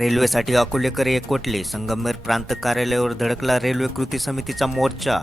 रेल्वेसाठी अकोलेकर एकवटले. संगमनेर प्रांत कार्यालयावर धडकला रेल्वे कृती समितीचा मोर्चा.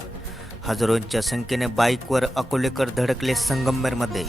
हजारोंच्या संख्येने बाईकवर अकोलेकर धडकले संगमनेरमध्ये.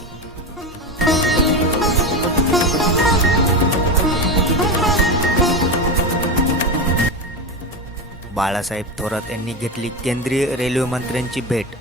बाळासाहेब थोरात यांनी घेतली केंद्रीय रेल्वे मंत्र्यांची भेट.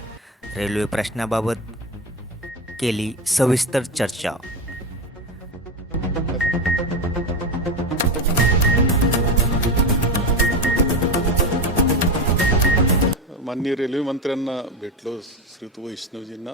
रेल्वे प्रश्नाबाबत केली सविस्तर चर्चा. माननीय रेल्वे मंत्र्यांना भेटलो, श्री वैष्णवजींना.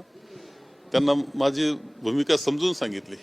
त्यांना माझी भूमिका समजून सांगितली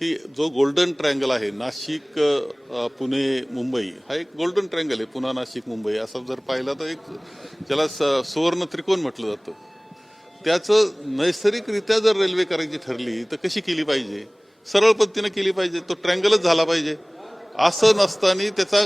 की जो गोल्डन ट्रायंगल आहे, नाशिक पुणे मुंबई, हा एक गोल्डन ट्रायंगल आहे. पुणे नाशिक मुंबई असं जर पाहिलं तर एक ज्याला सुवर्ण त्रिकोण म्हटलं जातं. त्याचं नैसर्गिकरित्या जर रेल्वे करायची ठरली तर कशी केली पाहिजे? सरळ पद्धतीने केली पाहिजे. तो ट्रायंगलच झाला पाहिजे. असं नसताना त्याचा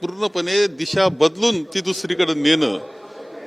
पूर्णपणे दिशा बदलून ती दुसरीकडे नेणं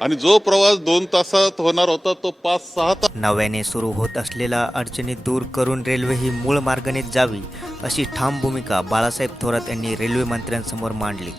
आणि जो प्रवास 2 तासात होणार होता तो 5-6 तास. नव्याने सुरू होत असलेल्या अडचणी दूर करून रेल्वे ही मूळ मार्गाने जावी अशी ठाम भूमिका बाळासाहेब थोरात यांनी रेल्वे मंत्र्यांसमोर मांडली.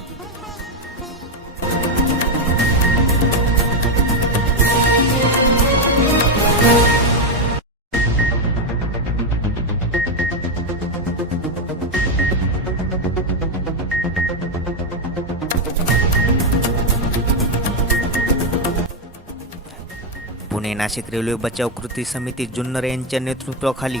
पुणे नाशिक रेल्वे बचाव कृती समिती जुन्नर यांच्या नेतृत्वाखाली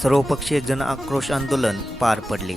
सर्वपक्षीय जनआक्रोश आंदोलन पार पडले.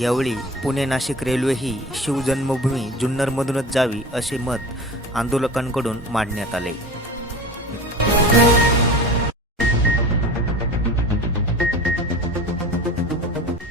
यावेळी पुणे नाशिक रेल्वे ही शिवजन्मभूमी जुन्नरमधूनच जावी असे मत आंदोलकांकडून मांडण्यात आले.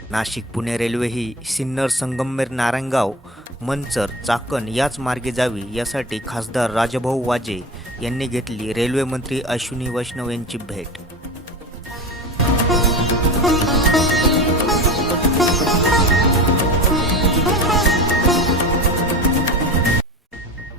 नाशिक पुणे रेल्वे ही सिन्नर, संगमनेर, नारायणगाव, मंचर, चाकण याच मार्गे जावी यासाठी खासदार राजाभाऊ वाजे यांनी घेतली रेल्वे मंत्री अश्विनी वैष्णव यांची भेट.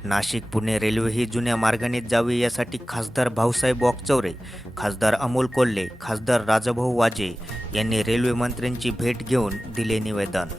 नाशिक पुणे रेल्वे ही जुन्या मार्गाने जावी यासाठी खासदार भाऊसाहेब वाकचौरे, खासदार अमोल कोल्हे, खासदार राजाभाऊ वाजे यांनी रेल्वे मंत्र्यांची भेट घेऊन दिले निवेदन.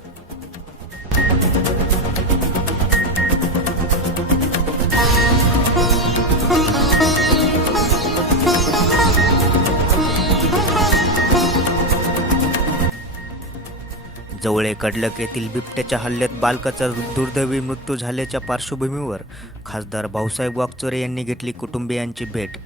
जवळे कडलक येथील बिबट्याच्या हल्ल्यात बालकाचा दुर्दैवी मृत्यू झाल्याच्या पार्श्वभूमीवर खासदार भाऊसाहेब वाकचौरे यांनी घेतली कुटुंबियांची भेट.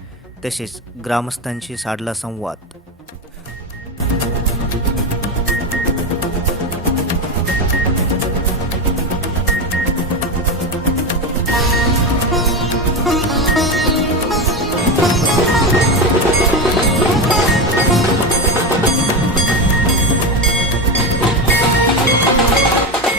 तसेच ग्रामस्थांशी साधला संवाद.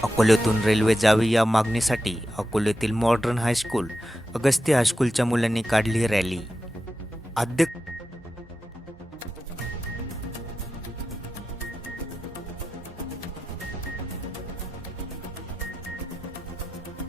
अकोल्यातून रेल्वे जावी या मागणीसाठी अकोल्यातील मॉडर्न हायस्कूल, अगस्ती हायस्कूलच्या मुलांनी काढली रॅली.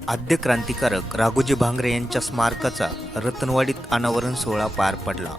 आद्य क्रांतिकारक राघोजी भांगरे यांच्या स्मारकाचा रतनवाडीत अनावरण सोहळा पार पडला.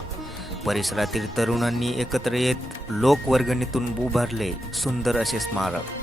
परिसरातील तरुणांनी एकत्र येत लोकवर्गणीतून उभारले सुंदर असे स्मारक.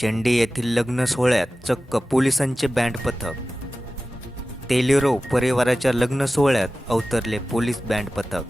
चेंडी येथील लग्न सोहळ्यात चक्क पोलिसांचे बँड पथक. तेलेरो परिवाराच्या लग्न सोहळ्यात अवतरले पोलीस बँड पथक.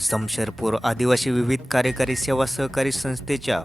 समशेरपूर आदिवासी विविध कार्यकारी सेवा सहकारी संस्थेच्या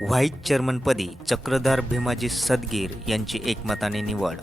व्हाईस चेअरमनपदी चक्रधार भीमाजी सदगीर यांची एकमताने निवड.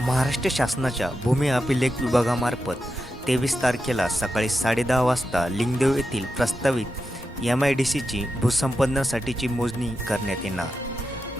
महाराष्ट्र शासनाच्या भूमी अभिलेख विभागामार्फत 23 तारखेला सकाळी 10:30 वाजता लिंगदेव येथील प्रस्तावित MIDCची भूसंपादनासाठीची मोजणी करण्यात येणार.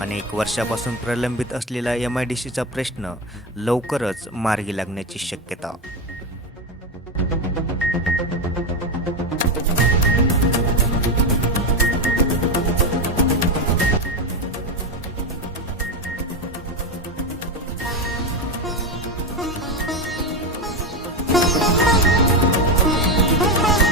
अनेक वर्षापासून प्रलंबित असलेला MIDCचा प्रश्न लवकरच मार्गी लागण्याची शक्यता.